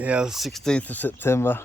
Yeah, the 16th of September.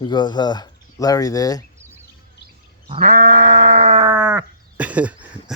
We've got Larry there. And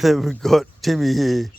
then we've got Timmy here.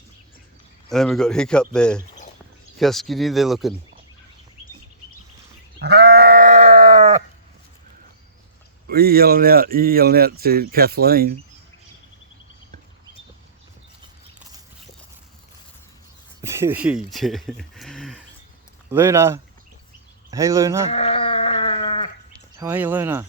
And then we've got Hiccup there. Look how skinny they're looking. What are you yelling out? Are you yelling out to Kathleen? Luna. Hey Luna. How are you, Luna?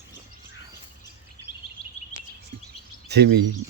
Timmy.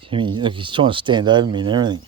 Timmy, look, he's trying to stand over me and everything.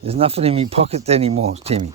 There's nothing in my pocket anymore, Timmy.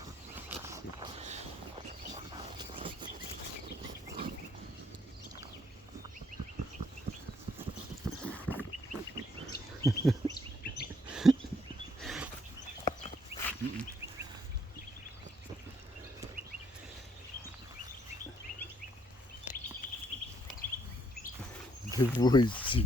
The voice.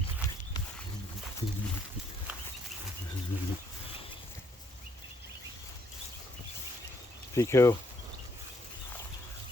Be cool.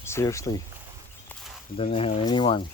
Seriously, I don't know how anyone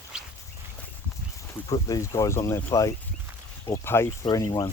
can put these guys on their plate or pay for anyone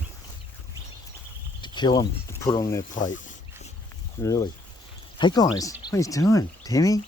to kill them to put on their plate. Really. Hey guys, what are you doing, Timmy?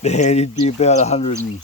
Yeah, he'd be about 100 and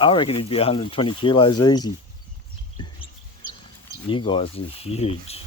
I reckon he'd be 120 kilos easy. You guys are huge.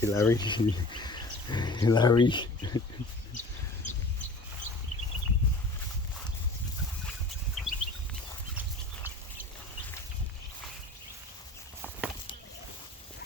Hey Larry. Hey Larry.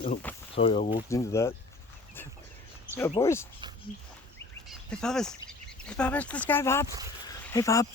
Oh, sorry, I walked into that. Go boys. Hey puppers. Hey puppers, let's go pups. Hey pup.